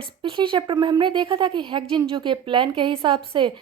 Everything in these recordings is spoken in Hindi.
फ्रेंड्स, पिछले चैप्टर में हमने देखा था कि हैकजिन जो के प्लान के हिसाब से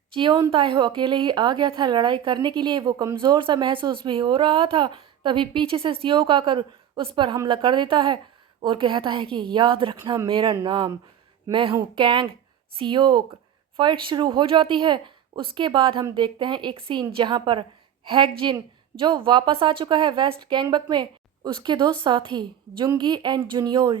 चियोन ताएहो अकेले ही आ गया था लड़ाई करने के लिए। वो कमज़ोर सा महसूस भी हो रहा था। तभी पीछे से सियोक आकर उस पर हमला कर देता है और कहता है कि याद रखना मेरा नाम, मैं हूँ कैंग सियोक। फाइट शुरू हो जाती है। उसके बाद हम देखते हैं एक सीन जहाँ पर हैकजिन जो वापस आ चुका है वेस्ट गैंगबक में, उसके दो साथी जुंगी एंड जुनियोल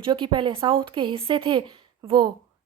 जो कि पहले साउथ के हिस्से थे, वो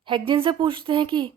हैकजिन से पूछते हैं कि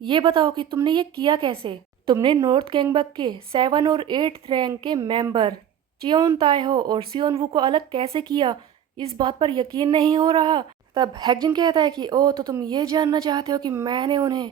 ये बताओ कि तुमने ये किया कैसे। तुमने नॉर्थ गैंगबक के 7 और 8 रैंक के मेंबर चियोन ताएहो और सियोन वू को अलग कैसे किया, इस बात पर यकीन नहीं हो रहा। तब हैकजिन कहता है कि ओह, तो तुम ये जानना चाहते हो कि मैंने उन्हें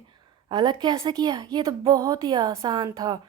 अलग कैसे किया। ये तो बहुत ही आसान था,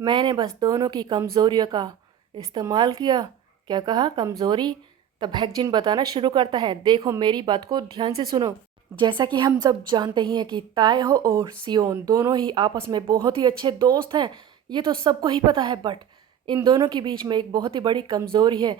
मैंने बस दोनों की कमज़ोरियों का इस्तेमाल किया। क्या कहा, कमज़ोरी? तब हैकजिन बताना शुरू करता है, देखो मेरी बात को ध्यान से सुनो। जैसा कि हम सब जानते ही हैं कि ताएहो और सियोन दोनों ही आपस में बहुत ही अच्छे दोस्त हैं, ये तो सबको ही पता है। बट इन दोनों के बीच में एक बहुत ही बड़ी कमज़ोरी है।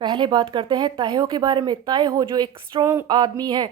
पहले बात करते हैं ताएहो के बारे में। ताएहो जो एक स्ट्रॉन्ग आदमी है,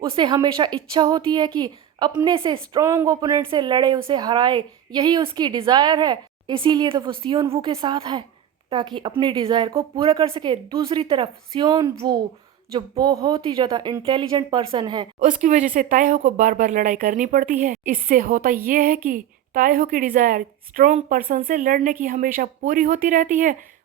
उसे हमेशा इच्छा होती है कि अपने से स्ट्रॉन्ग ओपोनेंट से लड़े, उसे हराए, यही उसकी डिज़ायर है। इसीलिए तो वो सियोन वू के साथ है ताकि अपनी डिज़ायर को पूरा कर सके। दूसरी तरफ सियोन वू जो बहुत ही ज़्यादा इंटेलिजेंट पर्सन है, उसकी वजह से ताएहो को बार बार लड़ाई करनी पड़ती है। इससे होता ये है कि ताएहो की डिज़ायर स्ट्रॉन्ग पर्सन से लड़ने की हमेशा पूरी होती रहती है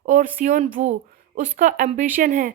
और सियोन वू, उसका एम्बिशन है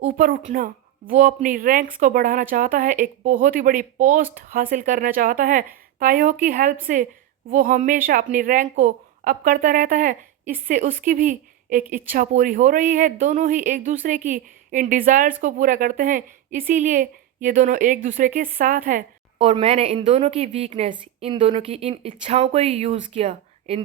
ऊपर उठना। वो अपनी रैंक्स को बढ़ाना चाहता है, एक बहुत ही बड़ी पोस्ट हासिल करना चाहता है। ताएहो की हेल्प से वो हमेशा अपनी रैंक को अप करता रहता है। इससे उसकी भी एक इच्छा पूरी हो रही है। दोनों ही एक दूसरे की इन डिज़ायर्स को पूरा करते हैं, इसीलिए ये दोनों एक दूसरे के साथ हैं। और मैंने इन दोनों की वीकनेस, इन दोनों की इन इच्छाओं को ही यूज़ किया इन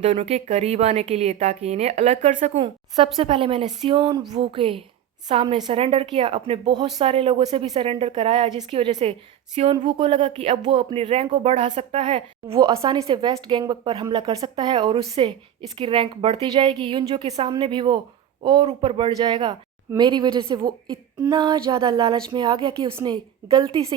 दोनों के करीब आने के लिए, ताकि इन्हें अलग कर सकूं। सबसे पहले मैंने सियोन वू के सामने सरेंडर किया, अपने बहुत सारे लोगों से भी सरेंडर कराया, जिसकी वजह से सियोन वू को लगा कि अब वो अपनी रैंक को बढ़ा सकता है। वो आसानी से वेस्ट गैंगबक पर हमला कर सकता है और उससे इसकी रैंक बढ़ती जाएगी। युनजो के सामने भी वो और ऊपर बढ़ जाएगा। मेरी वजह से वो इतना ज़्यादा लालच में आ गया कि उसने गलती से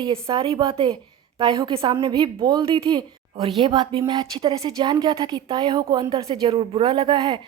ये सारी बातें ताएहो के सामने भी बोल दी थी। और ये बात भी मैं अच्छी तरह से जान गया था कि ताएहो को अंदर से ज़रूर बुरा लगा है।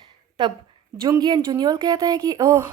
तब जुंगियन जुनियोल कहते हैं कि ओह,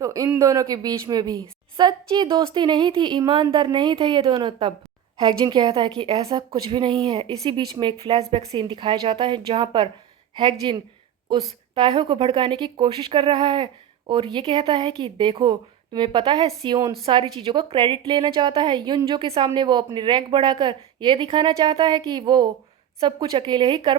तो इन दोनों के बीच में भी सच्ची दोस्ती नहीं थी, ईमानदार नहीं थे ये दोनों। तब हैकजिन कहता है कि ऐसा कुछ भी नहीं है। इसी बीच में एक फ्लैशबैक सीन दिखाया जाता है जहाँ पर हैकजिन उस ताएहो को भड़काने की कोशिश कर रहा है और ये कहता है कि देखो, तुम्हें पता है सियोन सारी चीज़ों को क्रेडिट लेना चाहता है। युनजो के सामने वो अपनी रैंक बढ़ाकर ये दिखाना चाहता है कि वो सब कुछ अकेले ही कर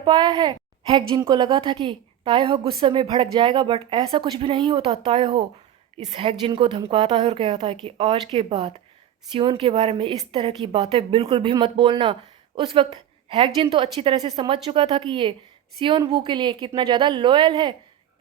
पाया है। हैकजिन को लगा था कि ताएहो गुस्से में भड़क जाएगा, बट ऐसा कुछ भी नहीं होता। ताएहो इस हैकजिन को धमकाता है और कहता है कि आज के बाद सियोन के बारे में इस तरह की बातें बिल्कुल भी मत बोलना। उस वक्त हैकजिन तो अच्छी तरह से समझ चुका था कि ये सियोन वू के लिए कितना ज़्यादा लॉयल है।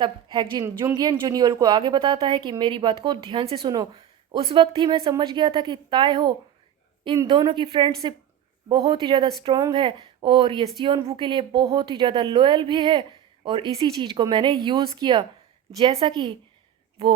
तब हैकजिन जुंगियन जुनियोल को आगे बताता है कि मेरी बात को ध्यान से सुनो। उस वक्त ही मैं समझ गया था कि ताएहो इन दोनों की फ्रेंडशिप बहुत ही ज़्यादा स्ट्रॉन्ग है और ये सियोन वू के लिए बहुत ही ज़्यादा लॉयल भी है। और इसी चीज़ को मैंने यूज़ किया। जैसा कि वो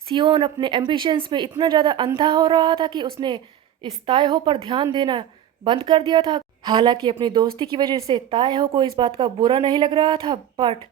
सियोन अपने एम्बिशंस में इतना ज़्यादा अंधा हो रहा था कि उसने इस ताएहो पर ध्यान देना बंद कर दिया था। हालांकि अपनी दोस्ती की वजह से ताएहो को इस बात का बुरा नहीं लग रहा था, बट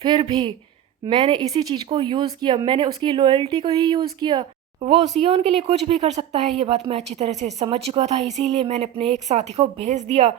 फिर भी मैंने इसी चीज़ को यूज़ किया, मैंने उसकी लॉयल्टी को ही यूज़ किया। वो सियोन के लिए कुछ भी कर सकता है, ये बात मैं अच्छी तरह से समझ चुका था। इसीलिए मैंने अपने एक साथी को भेज दिया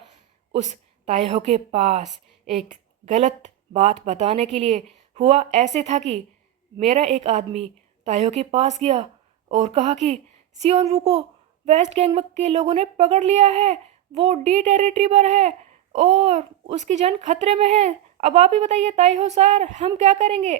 उस ताएहो के पास एक गलत बात बताने के लिए। हुआ ऐसे था कि मेरा एक आदमी ताएहो के पास गया और कहा कि सियोन वू को वेस्ट गैंगबक के लोगों ने पकड़ लिया है, वो डी टेरिटरी पर है और उसकी जान खतरे में है। अब आप ही बताइए ताएहो सर, हम क्या करेंगे।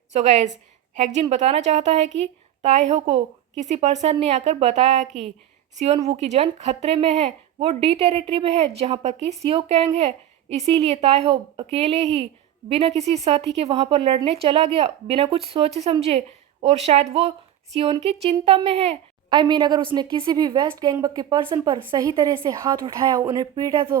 सो गाइस, हैकजिन बताना चाहता है कि ताएहो को किसी पर्सन ने आकर बताया कि सियोन वू की जान खतरे में है, वो डी टेरिटरी में है जहाँ पर कि सियो कैंग है। इसीलिए ताएहो अकेले ही बिना किसी साथी के वहाँ पर लड़ने चला गया, बिना कुछ सोचे समझे। और शायद वो सियोन की चिंता में है। अगर उसने किसी भी वेस्ट गैंगबक के पर्सन पर सही तरह से हाथ उठाया, उन्हें पीटा, तो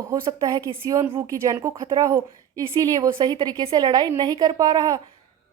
हो सकता है कि सियोन वू की जान को खतरा हो। इसीलिए वो सही तरीके से लड़ाई नहीं कर पा रहा।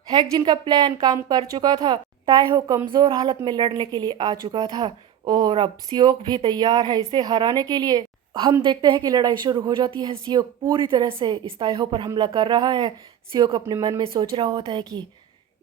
हैकजिन का प्लान काम कर चुका था। ताएहो कमज़ोर हालत में लड़ने के लिए आ चुका था और अब सियोक भी तैयार है इसे हराने के लिए। हम देखते हैं कि लड़ाई शुरू हो जाती है। सियोक पूरी तरह से इस ताइहो पर हमला कर रहा है। सियोक अपने मन में सोच रहा होता है कि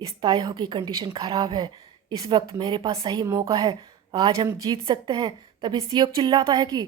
इस ताइहो की कंडीशन खराब है, इस वक्त मेरे पास सही मौका है, आज हम जीत सकते हैं। तभी सियोक चिल्लाता है कि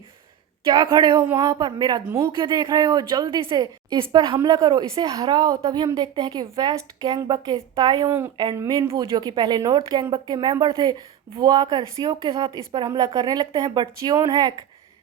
क्या खड़े हो वहां पर, मेरा मुंह क्यों देख रहे हो, जल्दी से इस पर हमला करो, इसे हराओ। तभी हम देखते हैं कि वेस्ट गैंगबक के तायोंग एंड मिनवू, जो कि पहले नॉर्थ गैंगबक के मेंबर थे, वो आकर सियोक के साथ इस पर हमला करने लगते हैं। बट चियोन हैक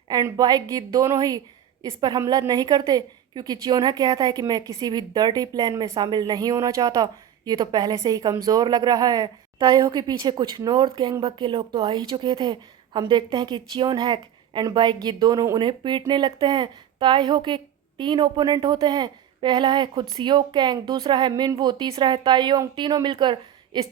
एंड बाइक गीत दोनों ही इस पर हमला नहीं करते, क्योंकि चियोन हैक कहता है कि मैं किसी भी डर्टी प्लान में शामिल नहीं होना चाहता, ये तो पहले से ही कमज़ोर लग रहा है। ताइहो के पीछे कुछ नॉर्थ गैंगबक के लोग तो आ ही चुके थे। हम देखते हैं कि चियोन हैक एंड बाइक ये दोनों उन्हें पीटने लगते हैं। ताइहो के 3 ओपोनेंट होते हैं। पहला है खुद सियोक कैंग, दूसरा है मिनवू, तीसरा है ताइयोंग। तीनों मिलकर इस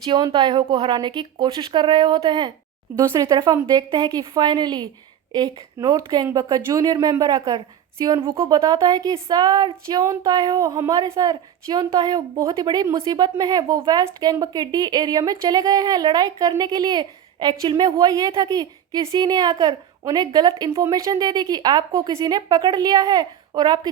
चियोन ताइहो को हराने की कोशिश कर रहे होते हैं। दूसरी तरफ हम देखते हैं कि फाइनली एक नॉर्थ गैंगबक का जूनियर मेंबर आकर सियोन वू को बताता है कि सर चियोन ताइहो, हमारे सर चियोन ताइहो बहुत ही बड़ी मुसीबत में है, वो वेस्ट गैंगबक के डी एरिया में चले गए हैं लड़ाई करने के लिए। एक्चुअल में हुआ ये था कि किसी ने आकर उन्हें गलत इन्फॉर्मेशन दे दी कि आपको किसी ने पकड़ लिया है और आपकी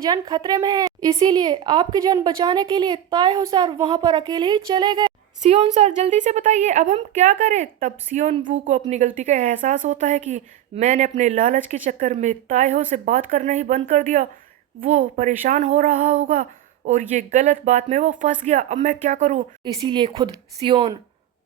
जान खतरे में है, इसीलिए आपकी जान बचाने के लिए ताइहो सर वहां पर अकेले ही चले गए। सियोन सर जल्दी से बताइए अब हम क्या करें। तब सियोन वू को अपनी गलती का एहसास होता है कि मैंने अपने लालच के चक्कर में ताइहो से बात करना ही बंद कर दिया, वो परेशान हो रहा होगा और ये गलत बात में वो फंस गया, अब मैं क्या करूं। इसीलिए खुद सियोन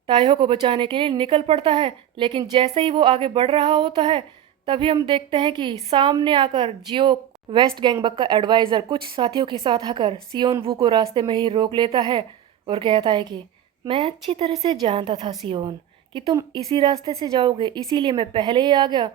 ताइहो को बचाने के लिए निकल पड़ता है। लेकिन जैसे ही वो आगे बढ़ रहा होता है तभी हम देखते हैं कि सामने आकर जियो वेस्ट गैंगबक का एडवाइज़र कुछ साथियों के साथ आकर सियोन वू को रास्ते में ही रोक लेता है और कहता है कि मैं अच्छी तरह से जानता था सियोन कि तुम इसी रास्ते से जाओगे, इसीलिए मैं पहले ही आ गया।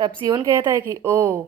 तब सियोन कहता है कि ओ,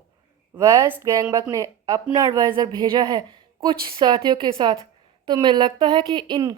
वेस्ट गैंगबक ने अपना एडवाइज़र भेजा है कुछ साथियों के साथ, तुम्हें लगता है कि इन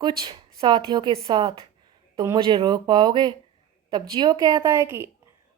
कुछ साथियों के साथ तुम मुझे रोक पाओगे। तब जियो कहता है कि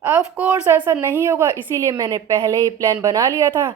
ऑफ कोर्स ऐसा नहीं होगा, इसीलिए मैंने पहले ही प्लान बना लिया था।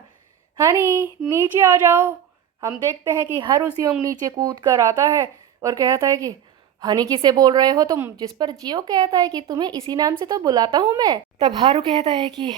हनी नीचे आ जाओ। हम देखते हैं कि हारू सियोंग नीचे कूद कर आता है और कहता है कि हनी किसे बोल रहे हो तुम, जिस पर जियो कहता है कि तुम्हें इसी नाम से तो बुलाता हूँ मैं। तब हारू कहता है कि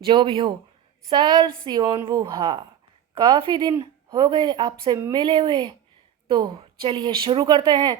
जो भी हो सर सियोन वू, हाँ काफ़ी दिन हो गए आपसे मिले हुए, तो चलिए शुरू करते हैं।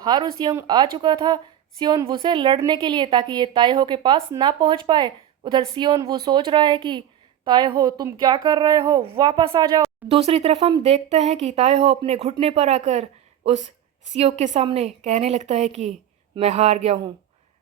हारू सियोंग आ चुका था सियोन वू से लड़ने के लिए ताकि ये ताइहो के पास ना पहुंच पाए। उधर सियोन वू सोच रहा है कि ताइहो तुम क्या कर रहे हो, वापस आ जाओ। दूसरी तरफ हम देखते हैं कि ताइहो अपने घुटने पर आकर उस सियोक के सामने कहने लगता है कि मैं हार गया हूँ,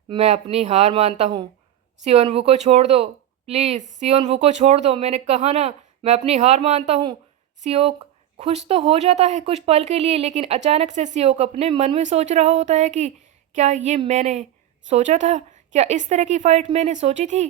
मैं अपनी हार मानता हूँ, सियोन वू को छोड़ दो प्लीज़, सियोन वू को छोड़ दो, मैंने कहा ना मैं अपनी हार मानता हूँ। सियोक खुश तो हो जाता है कुछ पल के लिए, लेकिन अचानक से सियोक अपने मन में सोच रहा होता है कि क्या ये मैंने सोचा था, क्या इस तरह की फ़ाइट मैंने सोची थी,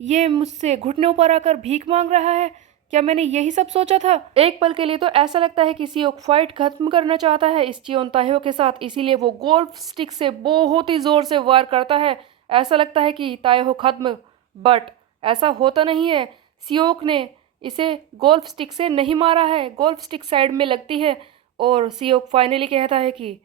ये मुझसे घुटनों पर आकर भीख मांग रहा है, क्या मैंने यही सब सोचा था। एक पल के लिए तो ऐसा लगता है कि सियोक फाइट खत्म करना चाहता है इस चियोन ताइहो के साथ, इसीलिए वो गोल्फ स्टिक से बहुत ही ज़ोर से वार करता है। ऐसा लगता है कि ताइहो खत्म, बट ऐसा होता नहीं है। सियोक ने इसे गोल्फ स्टिक से नहीं मारा है, गोल्फ स्टिक साइड में लगती है और सियोक फाइनली कहता है कि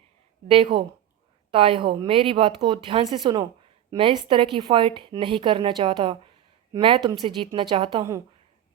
देखो ताइहो मेरी बात को ध्यान से सुनो, मैं इस तरह की फ़ाइट नहीं करना चाहता, मैं तुमसे जीतना चाहता हूँ।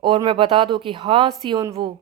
और मैं बता दूँ कि हाँ सियोन वू,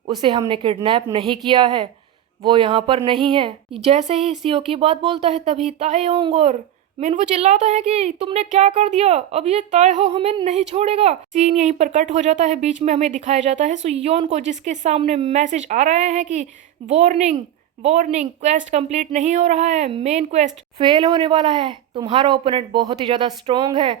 उसे हमने किडनैप नहीं किया है, वो यहाँ पर नहीं है। जैसे ही सियो की बात बोलता है तभी ताइहोंग और मिनवू चिल्लाता है कि तुमने क्या कर दिया, अब ये ताइहो हमें नहीं छोड़ेगा। सीन यहीं पर कट हो जाता है। बीच में हमें दिखाया जाता है सुयोन को, जिसके सामने मैसेज आ रहे हैं कि वार्निंग वार्निंग, क्वेस्ट कंप्लीट नहीं हो रहा है, मेन क्वेस्ट फेल होने वाला है, तुम्हारा ओपोनेंट बहुत ही ज़्यादा स्ट्रॉन्ग है,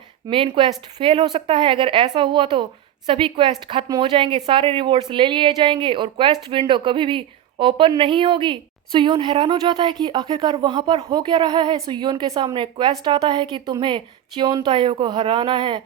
मेन क्वेस्ट फेल हो सकता है, अगर ऐसा हुआ तो सभी क्वेस्ट खत्म हो जाएंगे, सारे रिवॉर्ड्स ले लिए जाएंगे और क्वेस्ट विंडो कभी भी ओपन नहीं होगी। सुयोन हैरान हो जाता है कि आखिरकार वहां पर हो क्या रहा है। सुयोन के सामने क्वेस्ट आता है कि तुम्हें चियोन ताइहो को हराना है,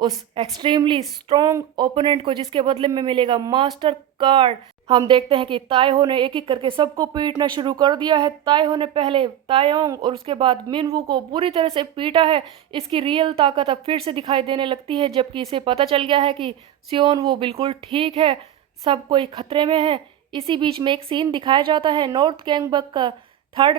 उस एक्सट्रीमली स्ट्रॉन्ग ओपोनेंट को, जिसके बदले में मिलेगा मास्टर कार्ड। हम देखते हैं कि ताइहो ने एक एक करके सबको पीटना शुरू कर दिया है। ताइहो ने पहले तायोंग और उसके बाद मिनवू को बुरी तरह से पीटा है। इसकी रियल ताकत अब फिर से दिखाई देने लगती है, जबकि इसे पता चल गया है कि सियोन वू बिल्कुल ठीक है, सब कोई खतरे में है। इसी बीच में एक सीन दिखाया जाता है नॉर्थ गैंगबक का 3rd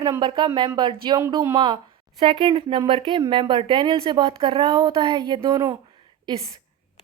नंबर का मेंबर जियोंगडू मा सेकंड नंबर के मेंबर डैनियल से बात कर रहा होता है। ये दोनों इस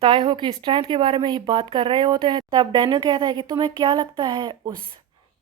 ताइहो की स्ट्रेंथ के बारे में ही बात कर रहे होते हैं। तब डैनियल कहता है कि तुम्हें क्या लगता है उस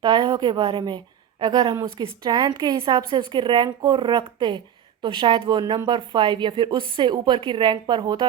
ताइहो के बारे में, अगर हम उसकी स्ट्रेंथ के हिसाब से उसके रैंक को रखते तो शायद वो नंबर 5 या फिर उससे ऊपर की रैंक पर होता,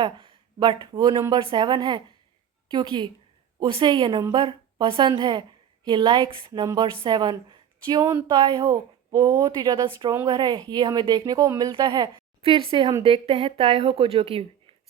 बट वो नंबर 7 है क्योंकि उसे ये नंबर पसंद है। He likes number 7। चियोन ताइहो बहुत ही ज़्यादा स्ट्रोंगर है, ये हमें देखने को मिलता है। फिर से हम देखते हैं ताइहो को जो कि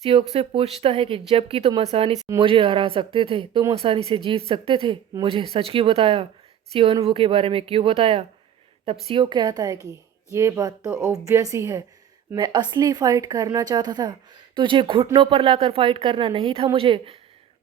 सियोक से पूछता है कि जबकि तुम आसानी से मुझे हरा सकते थे, तुम आसानी से जीत सकते थे, मुझे सच क्यों बताया, सियोनवू के बारे में क्यों बताया। तब सियोक कहता है कि ये बात तो ऑब्वियस ही है, मैं असली फाइट करना चाहता था, तुझे घुटनों पर लाकर फाइट करना नहीं था। मुझे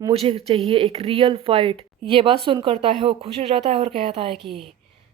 मुझे चाहिए एक रियल फाइट। ये बात सुनकर ताइहो खुश हो जाता है और कहता है कि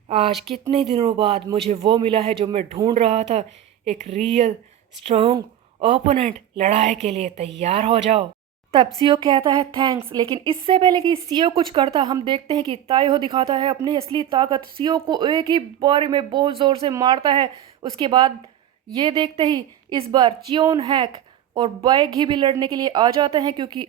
आज कितने दिनों बाद मुझे वो मिला है जो मैं ढूंढ रहा था, एक रियल स्ट्रॉन्ग ओपोनेंट। लड़ाई के लिए तैयार हो जाओ। तब सियो कहता है थैंक्स, लेकिन इससे पहले कि सियो कुछ करता हम देखते हैं कि ताइहो दिखाता है अपनी असली ताकत। सियो को एक ही बार में बहुत ज़ोर से मारता है। उसके बाद ये देखते ही इस बार चियोन हैक और बाएगी भी लड़ने के लिए आ जाते हैं क्योंकि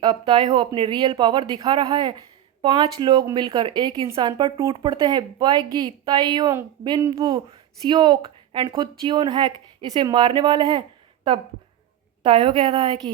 अब ताइहो अपने रियल पावर दिखा रहा है। 5 लोग मिलकर एक इंसान पर टूट पड़ते हैं। बाएगी, ताइयोंग, बिनवू, सियोक एंड खुद चियोन हैक इसे मारने वाले हैं। तब ताइहो कहता है कि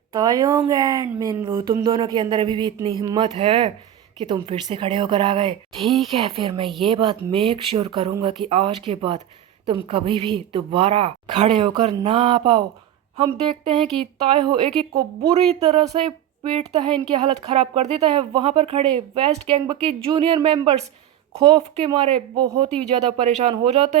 तायोंग एंड मिनवू, तुम दोनों के अंदर अभी भी इतनी हिम्मत है कि तुम फिर से खड़े होकर आ गए। ठीक है, फिर मैं ये बात मेक श्योर करूंगा कि आज के बाद तुम कभी भी दोबारा खड़े होकर ना आ पाओ। हम देखते हैं कि ताइहो एक एक को बुरी तरह से पीटता है, इनकी हालत खराब कर देता है। वहां पर खड़े वेस्ट गैंग के जूनियर मेंबर्स खौफ के मारे बहुत ही ज़्यादा परेशान हो जाते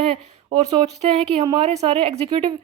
हैं और सोचते हैं कि हमारे सारे एग्जीक्यूटिव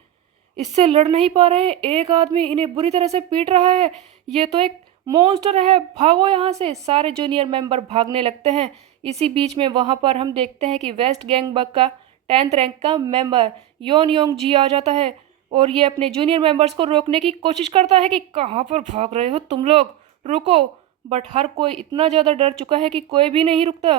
इससे लड़ नहीं पा रहे, एक आदमी इन्हें बुरी तरह से पीट रहा है, ये तो एक मॉन्स्टर है, भागो यहाँ से। सारे जूनियर मेंबर भागने लगते हैं। इसी बीच में वहाँ पर हम देखते हैं कि वेस्ट गैंग बक का 10th रैंक का मेंबर योन योंग जी आ जाता है और ये अपने जूनियर मेंबर्स को रोकने की कोशिश करता है कि कहाँ पर भाग रहे हो तुम लोग, रुको। बट हर कोई इतना ज़्यादा डर चुका है कि कोई भी नहीं रुकता।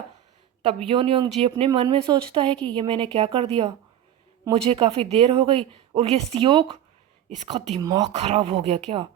तब योन योंग जी अपने मन में सोचता है कि ये मैंने क्या कर दिया, मुझे काफ़ी देर हो गई। और ये सियोक, इसका दिमाग खराब हो गया क्या,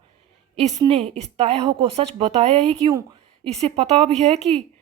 इसने इस ताइहो को सच बताया ही क्यों, इसे पता भी है कि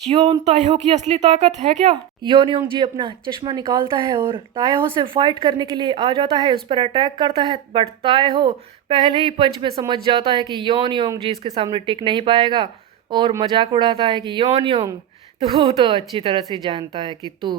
चियोन ताइहो की असली ताकत है क्या। योनयोंग जी अपना चश्मा निकालता है और ताइहो से फाइट करने के लिए आ जाता है, उस पर अटैक करता है। बट ताइहो पहले ही पंच में समझ जाता है कि योनयोंग जी इसके सामने टिक नहीं पाएगा और मजाक उड़ाता है कि योनयोंग, तू तो अच्छी तरह से जानता है कि तू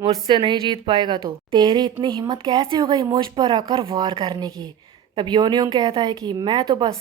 मुझसे नहीं जीत पाएगा, तो तेरी इतनी हिम्मत कैसे हो गई मुझ पर आकर वार करने की। तब योनियोंग कहता है कि मैं तो बस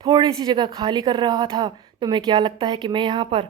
थोड़ी सी जगह खाली कर रहा था, तुम्हें क्या लगता है कि मैं यहाँ पर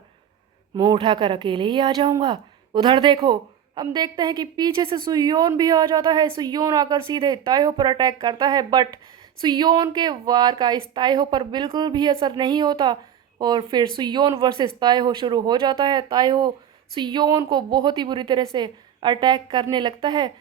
मुंह उठाकर अकेले ही आ जाऊंगा। उधर देखो। हम देखते हैं कि पीछे से सुयोन भी आ जाता है। सुयोन आकर सीधे ताइहो पर अटैक करता है, बट सुयोन के वार का इस ताइहो पर बिल्कुल भी असर नहीं होता और फिर सुयोन वर्सेस ताइहो शुरू हो जाता है। ताइहो सुयोन को बहुत ही बुरी तरह से अटैक करने लगता है।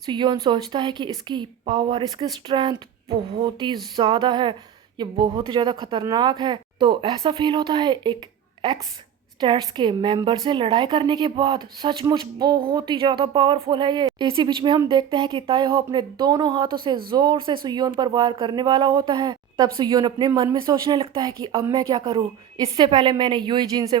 सुयोन सोचता है कि इसकी पावर, इसकी स्ट्रेंथ बहुत ही ज़्यादा है, ये बहुत ही ज़्यादा खतरनाक है। तो ऐसा फील होता है एक एक्स स्टेट्स के मेंबर से लड़ाई करने के बाद, सचमुच बहुत ही ज़्यादा पावरफुल है ये। इसी बीच में हम देखते हैं कि ताइहो अपने दोनों हाथों से जोर से सुयोन पर वार करने वाला होता है। तब सुयोन अपने मन में सोचने लगता है कि अब मैं क्या करूं, इससे पहले मैंने यूई जिन से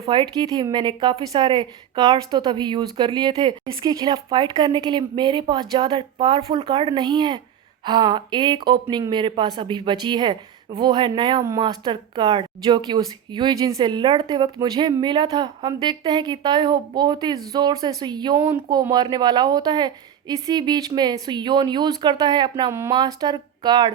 फाइट की थी, मैंने काफ़ी सारे कार्ड्स तो तभी यूज़ कर लिए थे, इसके खिलाफ फाइट करने के लिए मेरे पास ज़्यादा पावरफुल कार्ड नहीं है। हाँ, एक ओपनिंग मेरे पास अभी बची है, वो है नया मास्टर कार्ड जो कि उस यूजिन से लड़ते वक्त मुझे मिला था। हम देखते हैं कि ताइहो बहुत ही जोर से सुयोन को मारने वाला होता है। इसी बीच में सुयोन यूज करता है अपना मास्टर कार्ड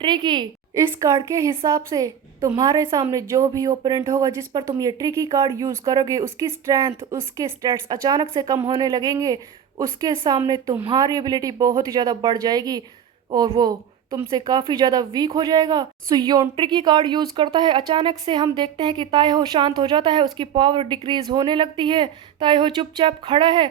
ट्रिकी। इस कार्ड के हिसाब से तुम्हारे सामने जो भी ओपोनेंट होगा जिस पर तुम ये ट्रिकी कार्ड यूज करोगे, उसकी स्ट्रेंथ, उसके स्टेट्स अचानक से कम होने लगेंगे, उसके सामने तुम्हारी एबिलिटी बहुत ही ज़्यादा बढ़ जाएगी और वो तुमसे काफ़ी ज़्यादा वीक हो जाएगा। सुयोन ट्रिकी कार्ड यूज़ करता है। अचानक से हम देखते हैं कि ताइहो शांत हो जाता है, उसकी पावर डिक्रीज होने लगती है। ताइहो चुपचाप खड़ा है।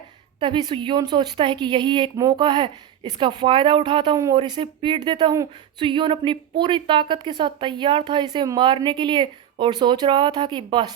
तभी सुयोन सोचता है कि यही एक मौका है, इसका फ़ायदा उठाता हूँ और इसे पीट देता हूँ। सुयोन अपनी पूरी ताकत के साथ तैयार था इसे मारने के लिए और सोच रहा था कि बस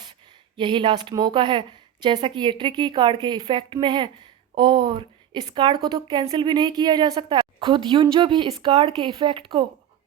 यही लास्ट मौका है, जैसा कि ये ट्रिकी कार्ड के इफ़ेक्ट में है। और इस कार्ड को तो कैंसिल भी नहीं किया जा सकता। खुद युंजो भी इस कार्ड के इफेक्ट को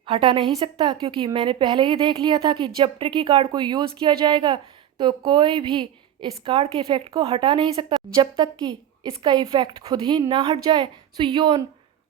हटा नहीं सकता, क्योंकि मैंने पहले ही देख लिया था कि जब ट्रिकी कार्ड को यूज़ किया जाएगा तो कोई भी इस कार्ड के इफेक्ट को हटा नहीं सकता जब तक कि इसका इफेक्ट खुद ही ना हट जाए। सुयोन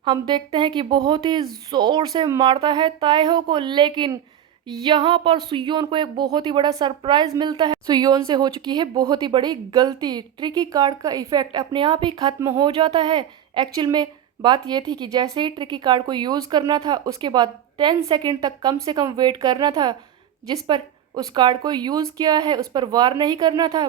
हम देखते हैं कि बहुत ही ज़ोर से मारता है ताएहो को, लेकिन यहाँ पर सुयोन को एक बहुत ही बड़ा सरप्राइज मिलता है। सुयोन से हो चुकी है बहुत ही बड़ी गलती। ट्रिकी कार्ड का इफेक्ट अपने आप ही खत्म हो जाता है। एक्चुअल में बात यह थी कि जैसे ही ट्रिकी कार्ड को यूज़ करना था उसके बाद 10 सेकंड तक कम से कम वेट करना था। जिस पर उस कार्ड को यूज़ किया है उस पर वार नहीं करना था,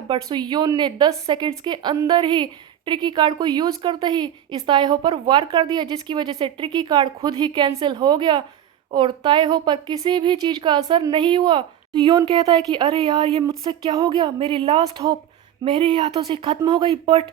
बट सुयोन ने 10 सेकंड्स के अंदर ही ट्रिकी कार्ड को यूज़ करते ही इस ताएहो पर वार कर दिया, जिसकी वजह से ट्रिकी कार्ड खुद ही कैंसिल हो गया और ताएहो पर किसी भी चीज़ का असर नहीं हुआ। सुयोन कहता है कि अरे यार, ये मुझसे क्या हो गया, मेरी लास्ट होप मेरे हाथों से ख़त्म हो गई। बट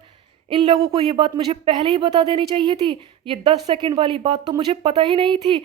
इन लोगों को ये बात मुझे पहले ही बता देनी चाहिए थी। ये 10 सेकंड वाली बात तो मुझे पता ही नहीं थी।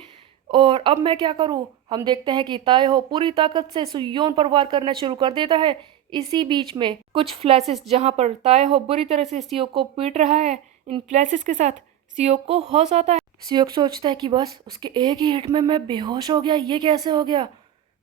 और अब मैं क्या करूं? हम देखते हैं कि ताएहो पूरी ताकत से सुयोन पर वार करना शुरू कर देता है। इसी बीच में कुछ फ्लैशेस जहां पर ताएहो बुरी तरह से सियोक को पीट रहा है, इन फ्लैशेस के साथ सियोक को होश आता है। सियोक सोचता है कि बस उसके एक ही हिट में मैं बेहोश हो गया, ये कैसे हो गया।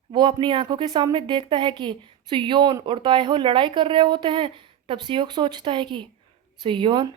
वो अपनी आंखों के सामने देखता है कि सुयोन और ताएहो लड़ाई कर रहे होते हैं। तब सियोक सोचता है कि सुयोन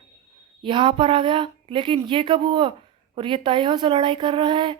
यहाँ पर आ गया, लेकिन ये कब हुआ? और ये ताएहो से लड़ाई कर रहा है,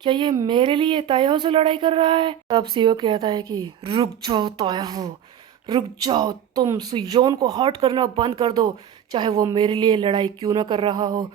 क्या ये मेरे लिए ताएहो से लड़ाई कर रहा है? तब सियोक कहता है कि रुक जाओ ताएहो, रुक जाओ, तुम सुयोन को हर्ट करना बंद कर दो, चाहे वो मेरे लिए लड़ाई क्यों ना कर रहा हो,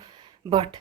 बट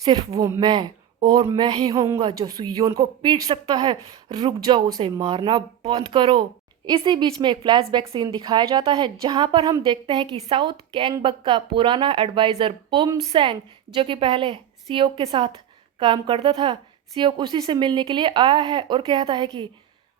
सिर्फ वो मैं और मैं ही होऊंगा जो सुयोन को पीट सकता है। रुक जाओ, उसे मारना बंद करो। इसी बीच में एक फ्लैशबैक सीन दिखाया जाता है जहां पर हम देखते हैं कि साउथ कैंगबक का पुराना एडवाइज़र बुमसैंग, जो कि पहले सियोक के साथ काम करता था, सियोक उसी से मिलने के लिए आया है और कहता है कि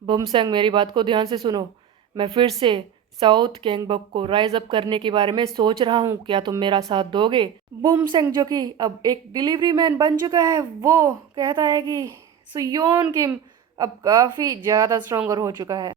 बुमसैंग, मेरी बात को ध्यान से सुनो। मैं फिर से साउथ कैंगबक को राइज अप करने के बारे में सोच रहा हूँ, क्या तुम मेरा साथ दोगे? बुमसैंग, जो कि अब एक डिलीवरी मैन बन चुका है, वो कहता है कि सुयोन किम अब काफ़ी ज़्यादा स्ट्रोंगर हो चुका है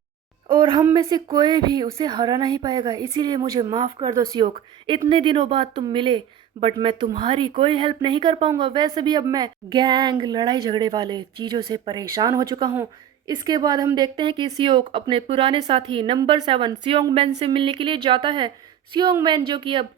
और हम में से कोई भी उसे हरा नहीं पाएगा, इसीलिए मुझे माफ़ कर दो सियोक। इतने दिनों बाद तुम मिले, बट मैं तुम्हारी कोई हेल्प नहीं कर पाऊंगा। वैसे भी अब मैं गैंग लड़ाई झगड़े वाले चीज़ों से परेशान हो चुका हूँ। इसके बाद हम देखते हैं कि सियोक अपने पुराने साथी नंबर 7 सियोंग मैन से मिलने के लिए जाता है। सियोंग मैन, जो कि अब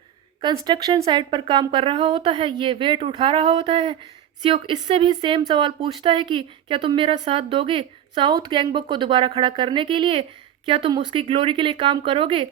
कंस्ट्रक्शन साइट पर काम कर रहा होता है, ये वेट उठा रहा होता है। सियोक इससे भी सेम सवाल पूछता है कि क्या तुम मेरा साथ दोगे साउथ गैंगबक को दोबारा खड़ा करने के लिए? क्या तुम उसकी ग्लोरी के लिए काम करोगे?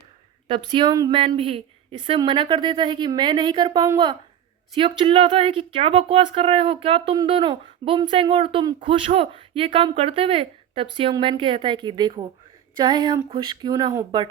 तब सियोंग मैन भी इससे मना कर देता है कि मैं नहीं कर पाऊंगा। सियोक चिल्लाता है कि क्या बकवास कर रहे हो, क्या तुम दोनों बुमसेंग और तुम खुश हो ये काम करते हुए? तब सियोंग मैन कहता है कि देखो, चाहे हम खुश क्यों ना हो, बट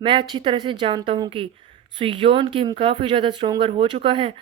मैं अच्छी तरह से जानता हूँ कि सुयोन किम काफ़ी ज़्यादा स्ट्रोंगर हो चुका है।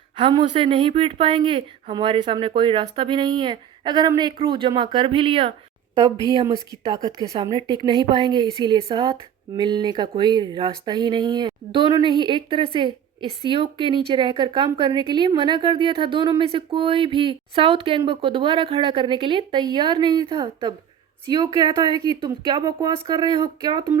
हम उसे नहीं पीट पाएंगे, हमारे सामने कोई रास्ता भी नहीं है। अगर हमने एक क्रू जमा कर भी लिया तब भी हम उसकी ताकत के सामने टिक नहीं पाएंगे, इसीलिए साथ मिलने का कोई रास्ता ही नहीं है। दोनों ने ही एक तरह से इस सियोक के नीचे रहकर काम करने के लिए मना कर दिया था। दोनों में से कोई भी साउथ गैंगबक को दोबारा खड़ा करने के लिए तैयार नहीं था। तब सियोक कहता है कि तुम क्या बकवास कर रहे हो, क्या तुम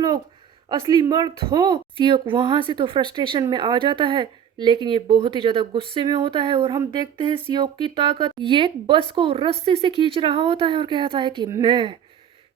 लोग असली मर्द हो? सियोक वहां से तो फ्रस्ट्रेशन में आ जाता है, लेकिन ये बहुत ही ज्यादा गुस्से में होता है और हम देखते हैं सियोक की ताकत, ये एक बस को रस्सी से खींच रहा होता है और कहता है कि मैं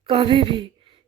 कभी भी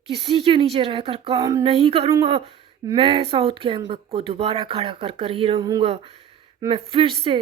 किसी के नीचे रहकर काम नहीं करूंगा। मैं साउथ गैंगबक को दोबारा खड़ा कर कर ही रहूंगा। मैं फिर से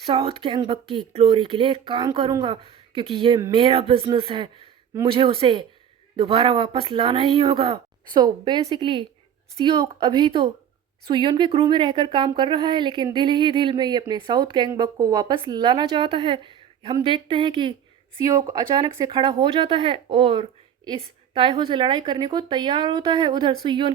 साउथ गैंगबक की ग्लोरी के लिए काम करूंगा, क्योंकि ये मेरा बिजनेस है, मुझे उसे दोबारा वापस लाना ही होगा। सो बेसिकली सियोक अभी तो सुयोन के क्रू में रहकर काम कर रहा है, लेकिन दिल ही दिल में ये अपने साउथ गैंगबक को वापस लाना चाहता है। हम देखते हैं कि सियोक अचानक से खड़ा हो जाता है और इस ताएहो से लड़ाई करने को तैयार होता है। उधर सुयोन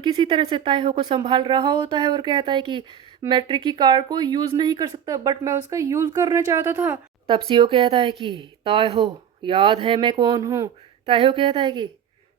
किसी तरह से ताएहो को संभाल रहा होता है और कहता है कि मैं ट्रिकी कार्ड को यूज़ नहीं कर सकता, बट मैं उसका यूज़ करना चाहता था। तब सियो कहता है कि ताएहो, याद है मैं कौन हूँ? ताएहो कहता है कि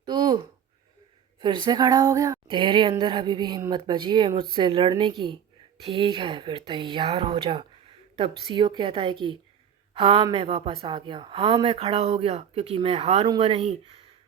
तू फिर से खड़ा हो गया, तेरे अंदर अभी भी हिम्मत बची है मुझसे लड़ने की। ठीक है, फिर तैयार हो जा। तब सियो कहता है कि हाँ, मैं वापस आ गया, हाँ मैं खड़ा हो गया, क्योंकि मैं हारूंगा नहीं,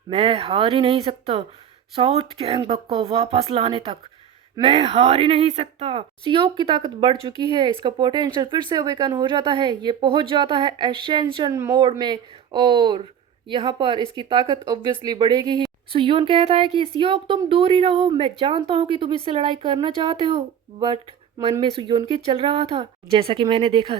मैं हार ही नहीं सकता। साउथ गैंगबक को वापस लाने तक मैं हार ही नहीं सकता। सियोक की ताकत बढ़ चुकी है, इसका पोटेंशियल फिर से अवेकन हो जाता है। ये पहुंच जाता है एसेंशन मोड में और यहाँ पर इसकी ताकत ऑब्वियसली बढ़ेगी ही। सुयोन कहता है कि सियोक तुम दूर ही रहो, मैं जानता हूँ कि तुम इससे लड़ाई करना चाहते हो। बट मन में सुयोन के चल रहा था, जैसा कि मैंने देखा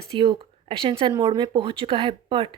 सियोक एसेंशन मोड में पहुंच चुका है, बट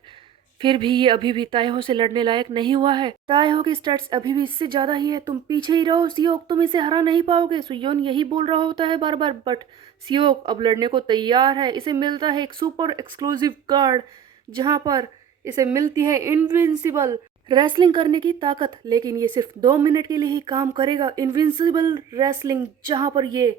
फिर भी ये अभी भी ताइहो से लड़ने लायक नहीं हुआ है। ताइहो की स्टैट्स अभी भी इससे ज्यादा ही है, तुम पीछे ही रहो सियोक, तुम इसे हरा नहीं पाओगे। सुयोन यही बोल रहा होता है बार बार, बट सियोक अब लड़ने को तैयार है। इसे मिलता है एक सुपर एक्सक्लूसिव कार्ड, जहां पर इसे मिलती है इनविंसिबल रेसलिंग करने की ताकत, लेकिन ये सिर्फ 2 मिनट के लिए ही काम करेगा। इनविंसिबल रेसलिंग, जहां पर ये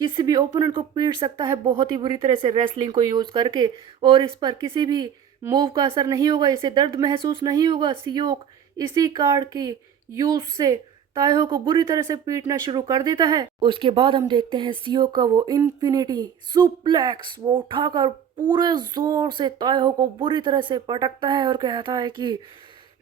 किसी भी ओपोनेंट को पीट सकता है बहुत ही बुरी तरह से रेसलिंग को यूज करके, और इस पर किसी भी मूव का असर नहीं होगा, इसे दर्द महसूस नहीं होगा। सियोक इसी कार्ड की यूज से ताइहो को बुरी तरह से पीटना शुरू कर देता है। उसके बाद हम देखते हैं सियोक का वो इन्फिनिटी सुप्लेक्स, वो उठाकर पूरे जोर से ताइहो को बुरी तरह से पटकता है और कहता है कि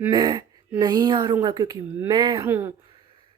मैं नहीं हारूंगा, क्योंकि मैं हूँ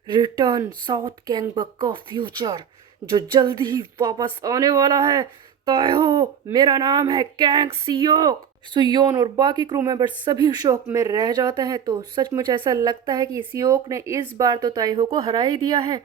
रिटर्न साउथ गैंगबक का फ्यूचर, जो जल्दी ही वापस आने वाला है। ताइहो, मेरा नाम है कैंग सियोक। सुयोन और बाकी क्रू मेंबर्स सभी शौक में रह जाते हैं। तो सचमुच ऐसा लगता है कि सियोक ने इस बार तो ताइहो को हरा ही दिया है।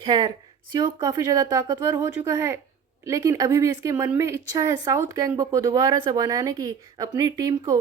खैर, सियोक काफ़ी ज़्यादा ताकतवर हो चुका है, लेकिन अभी भी इसके मन में इच्छा है साउथ गैंगबक को दोबारा से बनाने की, अपनी टीम को।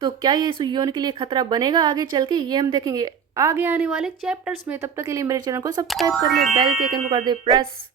तो क्या ये सुयोन के लिए खतरा बनेगा आगे चल के, ये हम देखेंगे आगे आने वाले चैप्टर्स में। तब तक के लिए मेरे चैनल को सब्सक्राइब कर ले, बेल के आइकन को कर दे प्रेस।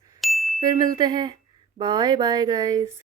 फिर मिलते हैं, बाय बाय गाइस।